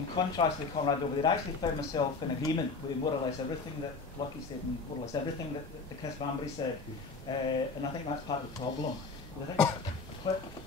in contrast to the Comrade over there, I actually found myself in agreement with more or less everything that Lucky said and more or less everything that Chris Bambury said. And I think that's part of the problem. I think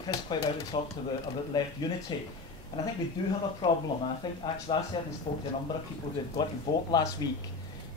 Chris quite rightly talked about left unity. And I think we do have a problem. And I think actually I certainly spoke to a number of people who had got to vote last week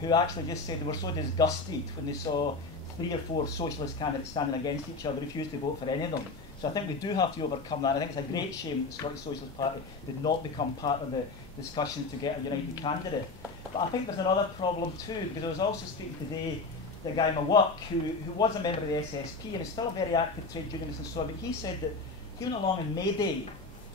who actually just said they were so disgusted when they saw 3 or 4 socialist candidates standing against each other, refused to vote for any of them. So I think we do have to overcome that. I think it's a great shame that the Scottish Socialist Party did not become part of the discussion to get a united candidate. But I think there's another problem too, because I was also speaking today to a guy in my work who was a member of the SSP and is still a very active trade unionist and so on, but he said that he went along in May Day,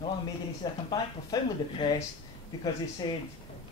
and he said, I come back profoundly depressed because he said,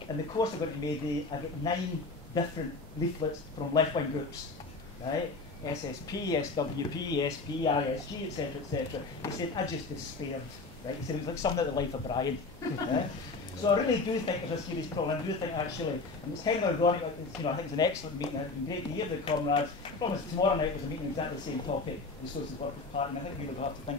in the course of going to May Day, I get 9 different leaflets from left-wing groups, right? SSP, SWP, SP, ISG, etc., etc. He said, I just despaired, right? He said it was like something like the life of Brian. Right? So I really do think there's a serious problem. I do think actually, and it's kind of ironic, I think it's an excellent meeting. It's been great to hear the comrades. The problem is tomorrow night was a meeting on exactly the same topic, the Socialist Workers' Party, and I think we will have to think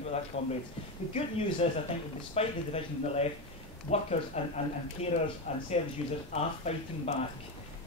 about that, comrades. The good news is, I think, that despite the division on the left, workers and carers and service users are fighting back.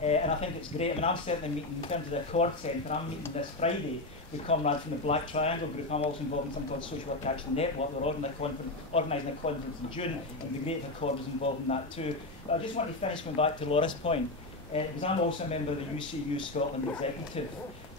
And I think it's great. I mean, I'm certainly meeting, in terms of the Accord Centre, I'm meeting this Friday with comrades from the Black Triangle Group. I'm also involved in something called Social Work Action Network. We're organising a conference in June, and it would be great if Accord was involved in that too. But I just want to finish going back to Laura's point, because I'm also a member of the UCU Scotland Executive.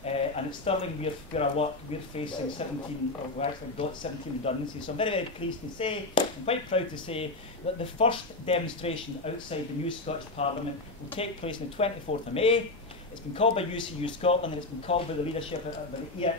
And at Stirling, where I work, we're facing 17, or we actually got 17 redundancies. So I'm very, very pleased to say, I'm quite proud to say, that the first demonstration outside the new Scottish Parliament will take place on the 24th of May. It's been called by UCU Scotland, and it's been called by the leadership of the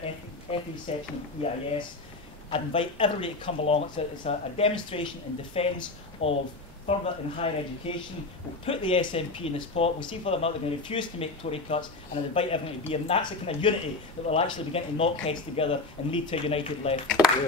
FE section of the EIS. I'd invite everybody to come along. It's a demonstration in defence of further in higher education. We'll put the SNP in the spot. We'll see whether or not they're going to refuse to make Tory cuts, and I'd invite everyone to be. And that's the kind of unity that will actually begin to knock heads together and lead to a united left. Yeah.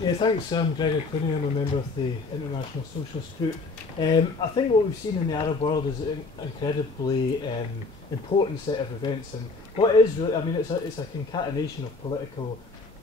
Yeah, thanks. I'm Gregor Clooney. I'm a member of the International Socialist Group. I think what we've seen in the Arab world is an incredibly important set of events, and what is really, I mean, it's a concatenation of political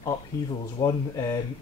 upheavals, one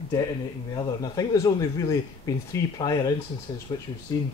detonating the other. And I think there's only really been 3 prior instances which we've seen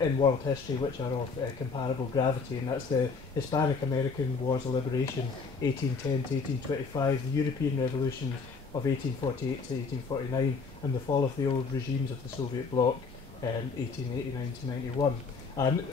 in world history which are of comparable gravity, and that's the Hispanic-American Wars of Liberation, 1810 to 1825, the European revolutions of 1848 to 1849, and the fall of the old regimes of the Soviet bloc, 1889 to 91. And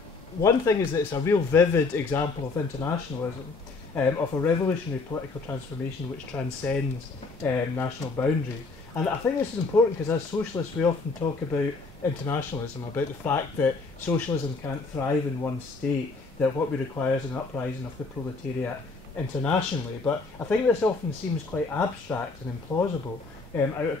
one thing is that it's a real vivid example of internationalism, of a revolutionary political transformation which transcends national boundaries. And I think this is important because as socialists we often talk about internationalism, about the fact that socialism can't thrive in one state, that what we require is an uprising of the proletariat internationally. But I think this often seems quite abstract and implausible out of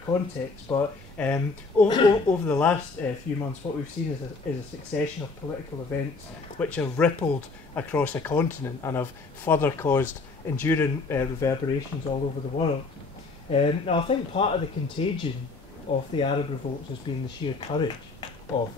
context. But over the last few months, what we've seen is a succession of political events which have rippled across a continent and have further caused enduring reverberations all over the world. Now, I think part of the contagion of the Arab revolts has been the sheer courage of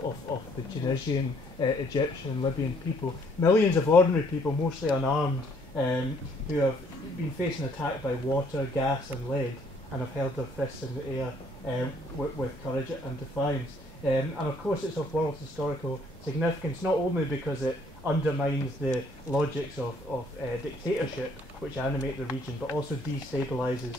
the Tunisian, Egyptian and Libyan people. Millions of ordinary people, mostly unarmed, who have been facing attack by water, gas and lead, and have held their fists in the air with courage and defiance. And of course it's of world historical significance, not only because it undermines the logics of dictatorship which animate the region, but also destabilises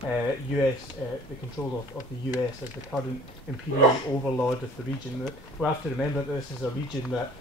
the control of the US as the current imperial overlord of the region. We have to remember that this is a region that,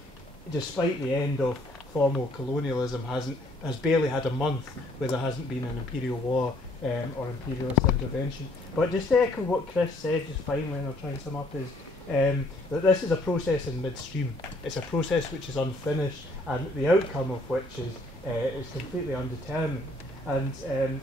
despite the end of formal colonialism, has barely had a month where there hasn't been an imperial war or imperialist intervention. But just to echo what Chris said just finally, and I'll try and sum up, is that this is a process in midstream. It's a process which is unfinished, and the outcome of which is completely undetermined. And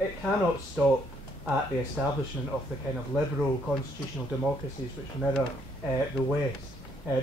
it cannot stop at the establishment of the kind of liberal constitutional democracies which mirror the West,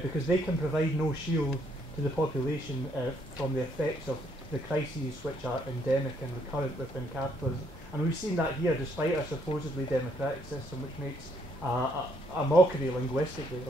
because they can provide no shield to the population from the effects of the crises which are endemic and recurrent within capitalism. And we've seen that here, despite a supposedly democratic system which makes a mockery linguistically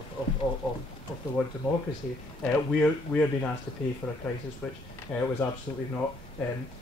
of the word democracy. We're being asked to pay for a crisis which was absolutely not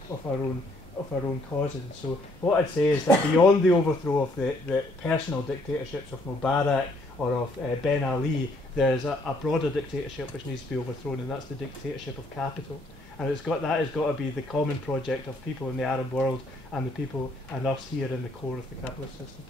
of our own our own causes. So what I'd say is that beyond the overthrow of the personal dictatorships of Mubarak or of Ben Ali, there's a broader dictatorship which needs to be overthrown, and that's the dictatorship of capital. And that has got to be the common project of people in the Arab world and the people and us here in the core of the capitalist system.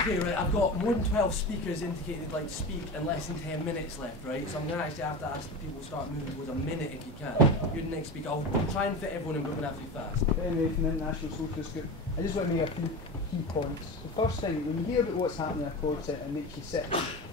Okay, right, I've got more than 12 speakers indicating they'd like to speak and less than 10 minutes left, right? So I'm going to actually have to ask the people to start moving towards a minute if you can. You're the next speaker. I'll try and fit everyone in, but we're going to have to be fast. Anyway, from the International Socialist Group, I just want to make a few key points. The first thing, when you hear about what's happening in Accord Centre, it makes you sick.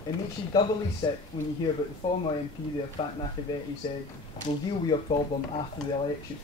It makes you doubly sick when you hear about the former MP there, Frank Nacavetti, said, we'll deal with your problem after the election.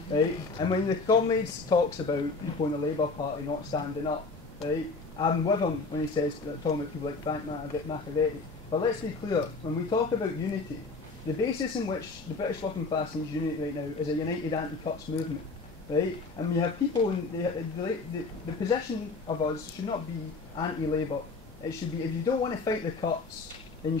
Right? And when the comrades talks about people in the Labour Party not standing up, right? I'm with him when he says, talking about people like Frank Nacavetti. But let's be clear, when we talk about unity, the basis in which the British working class needs unity right now is a united anti-cuts movement. Right? And we have people in the position of us should not be anti-Labour. It should be, if you don't want to fight the cuts, then you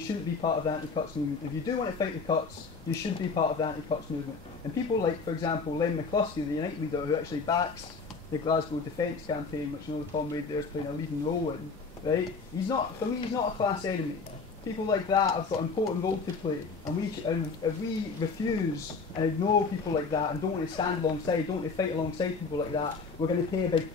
shouldn't be part of the anti-cuts movement. If you do want to fight the cuts, you should be part of the anti-cuts movement. And people like, for example, Len McCluskey, the Unite leader, who actually backs the Glasgow defence campaign, which you know the comrade there is playing a leading role in, right? He's not, for me, he's not a class enemy. People like that have got an important role to play, and if we refuse and ignore people like that and don't want to stand alongside, don't want to fight alongside people like that, we're going to pay a big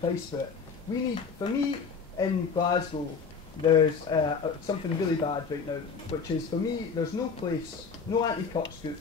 price for it. We need, for me, in Glasgow, there's something really bad right now, which is, for me, there's no place, no anti-cuts group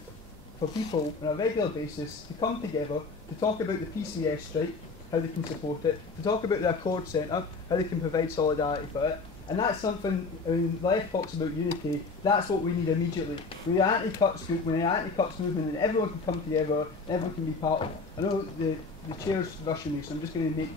for people on a regular basis to come together to talk about the PCS strike, how they can support it, to talk about the Accord Centre, how they can provide solidarity for it. And that's something, I mean, the left talks about unity, that's what we need immediately. We need an anti-cuts group, we need an anti-cuts movement, and everyone can come together, and everyone can be part of it. I know the chair's rushing me, so I'm just going to make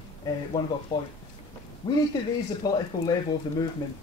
one other point. We need to raise the political level of the movement.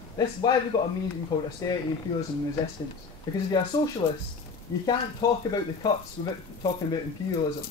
Why have we got a meeting called Austerity, Imperialism and Resistance? Because if you're a socialist, you can't talk about the cuts without talking about imperialism.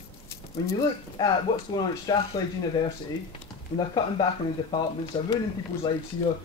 When you look at what's going on at Strathclyde University, when they're cutting back on the departments, they're ruining people's lives here.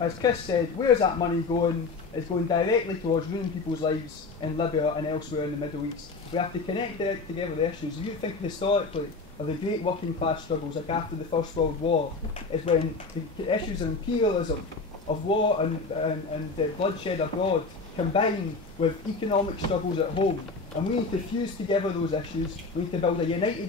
As Chris said, where's that money going? It's going directly towards ruining people's lives in Libya and elsewhere in the Middle East. We have to connect together the issues. If you think historically of the great working class struggles, like after the First World War, is when the issues of imperialism, of war and bloodshed abroad combine with economic struggles at home. And we need to fuse together those issues. We need to build a united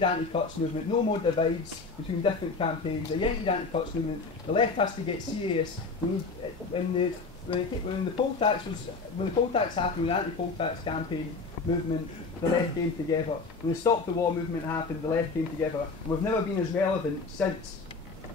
anti-cuts movement, no more divides between different campaigns, a united anti-cuts movement. The left has to get serious. We need, when the poll tax happened, the anti-poll tax campaign movement, the left came together. When the Stop the War movement happened, the left came together. We've never been as relevant since.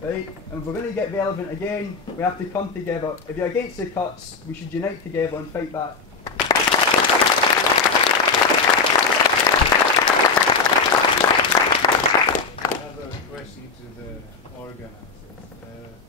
Right? And if we're going to get relevant again, we have to come together. If you're against the cuts, we should unite together and fight back.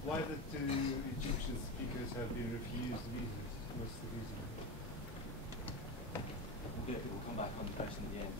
Why the two Egyptian speakers have been refused visas? What's the reason? We'll come back on the question at the end.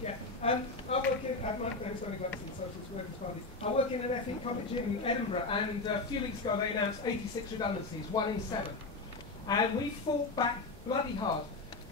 Yeah, I work in, my name's Tony Glasgow, Socialist Group. I work in an ethnic college in Edinburgh, and a few weeks ago they announced 86 redundancies, 1 in 7. And we fought back bloody hard.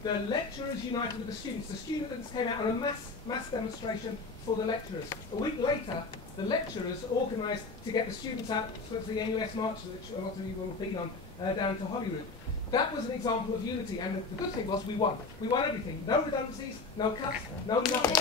The lecturers united with the students. The students came out on a mass demonstration for the lecturers. A week later, the lecturers organised to get the students out for the NUS march, which a lot of you will have been on, down to Holyrood. That was an example of unity, and the good thing was we won. We won everything. No redundancies, no cuts, no nothing.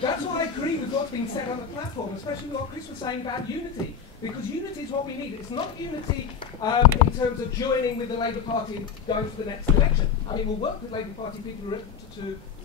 That's why I agree with what's been said on the platform, especially what Chris was saying about unity. Because unity is what we need. It's not unity in terms of joining with the Labour Party and going for the next election. I mean, we'll work with Labour Party people who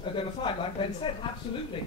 are going to fight, like Ben said, absolutely.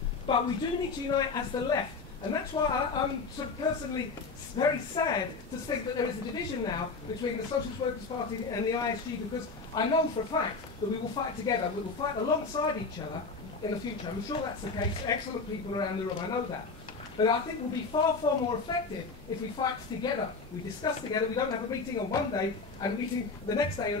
But we do need to unite as the left. And that's why I'm sort of personally very sad to think that there is a division now between the Socialist Workers' Party and the ISG, because I know for a fact that we will fight together, we will fight alongside each other in the future. I'm sure that's the case. Excellent people around the room, I know that. But I think we'll be far, far more effective if we fight together. We discuss together, we don't have a meeting on one day and a meeting the next day on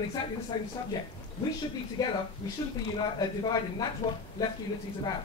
exactly the same subject. We should be together, we shouldn't be divided, and that's what left unity is about.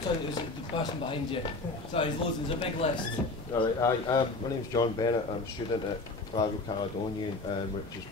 Sorry, it was the person behind you. Sorry, there's a big list. Alright, my name's John Bennett. I'm a student at Glasgow Caledonian, which is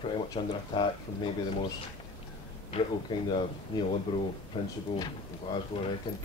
pretty much under attack from maybe the most brutal kind of neoliberal principle in Glasgow, I reckon.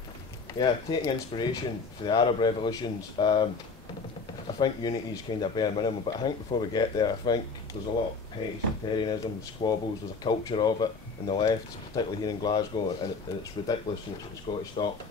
Yeah, taking inspiration for the Arab revolutions, I think unity is kind of bare minimum, but I think before we get there, I think there's a lot of petty sectarianism, squabbles, there's a culture of it in the left, particularly here in Glasgow, and it's ridiculous and it's got to stop.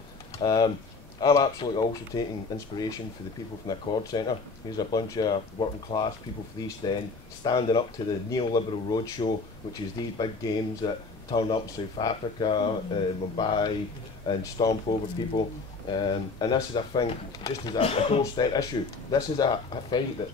I'm absolutely also taking inspiration for the people from the Accord Centre. Here's a bunch of working class people from the East End standing up to the neoliberal roadshow, which is these big games that turn up in South Africa, Mumbai, and stomp over people. And this is a thing, just as a doorstep issue, this is a fight that,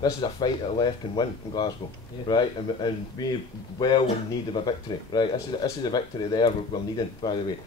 this is a fight that the left can win in Glasgow, right? And we're well in need of a victory, right? This is a victory there we're needing, by the way.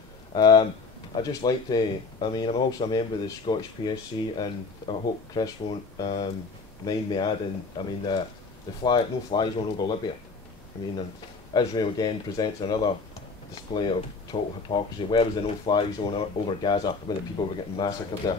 I'd just like to, I mean, I'm also a member of the Scottish PSC, and I hope Chris won't mind me adding, I mean, the no fly zone over Libya. I mean, and Israel again presents another display of total hypocrisy. Where was the no-fly zone over Gaza when the people were getting massacred there?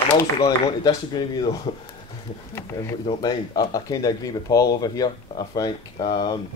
I'm also going to disagree with you though, if you don't mind. I kind of agree with Paul over here. I think I'm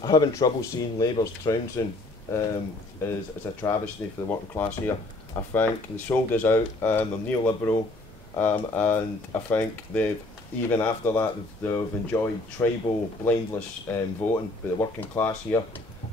having trouble seeing Labour's trouncing as a travesty for the working class here. I think they sold us out, they're neoliberal, and I think they've, even after that, they've enjoyed tribal, blindless voting by the working class here.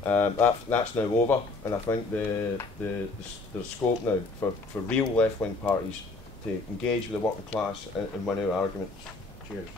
That's now over, and I think there's scope now for real left-wing parties to engage with the working class and win our arguments. Cheers.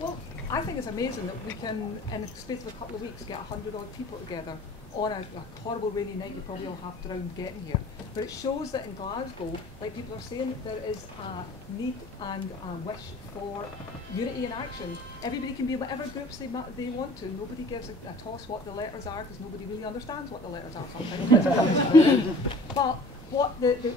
Well, I think it's amazing that we can, in the space of a couple of weeks, get 100-odd people together on a horrible rainy night. You probably all have drowned getting here. But it shows that in Glasgow, like people are saying, there is a need and a wish for unity in action. Everybody can be whatever groups they want to. Nobody gives a toss what the letters are, because nobody really understands what the letters are sometimes. But what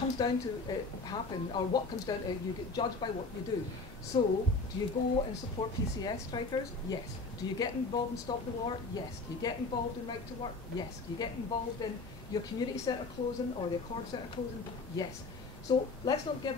comes down to happen, or what comes down to, you get judged by what you do. So, do you go and support PCS strikers? Yes. Do you get involved in Stop the War? Yes. Do you get involved in Right to Work? Yes. Do you get involved in your community centre closing or the Accord Centre closing? Yes. So let's not get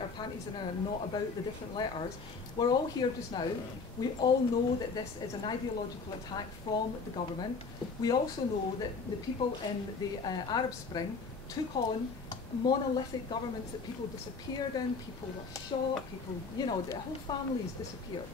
our panties in a knot about the different letters. We're all here just now. We all know that this is an ideological attack from the government. We also know that the people in the Arab Spring took on monolithic governments that people disappeared in, people were shot, people, the whole families disappeared.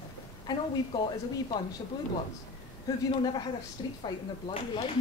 And all we've got is a wee bunch of blue bloods who've, never had a street fight in their bloody life,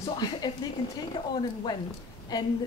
So if they can take it on and win in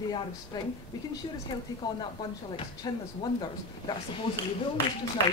the Arab Spring, we can sure as hell take on that bunch of like chinless wonders that are supposedly ruling us just now.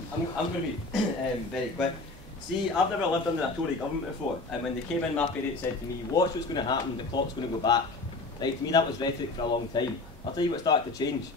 So I'm going to be very quick. See, I've never lived under a Tory government before, and when they came in, my parents said to me, watch what's going to happen, the clock's going to go back. Right, to me that was rhetoric for a long time. I'll tell you what started to change.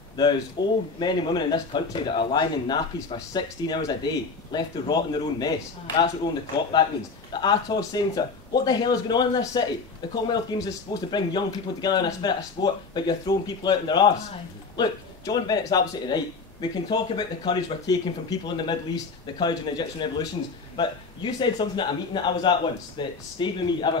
There's old men and women in this country that are lying in nappies for 16 hours a day, left to rot in their own mess. That's what rolling the clock back means. The Atos Centre, what the hell is going on in this city? The Commonwealth Games is supposed to bring young people together in a spirit of sport, but you're throwing people out in their arse. Look, John Bennett's absolutely right. We can talk about the courage we're taking from people in the Middle East, the courage in the Egyptian revolutions, but you said something at a meeting that I was at once that stayed with me ever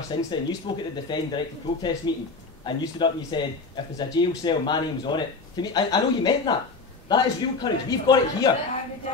since then. You spoke at the Defend Direct to Protest meeting, and you stood up and you said, if there's a jail cell, my name's on it. To me, I know you meant that. That is real courage. We've got it here. If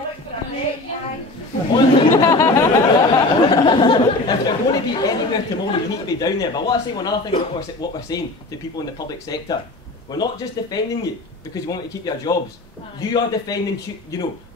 you're going to be anywhere tomorrow, you need to be down there. But I want to say one other thing about what we're saying to people in the public sector. We're not just defending you because you want to keep your jobs. You are defending,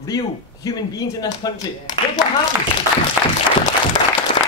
real human beings in this country. Look what happens.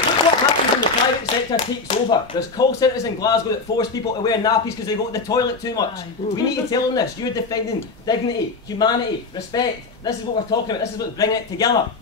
Look what happens when the private sector takes over. There's call centres in Glasgow that force people to wear nappies because they go to the toilet too much. We need to tell them this. You're defending dignity, humanity, respect. This is what we're talking about. This is what's bringing it together.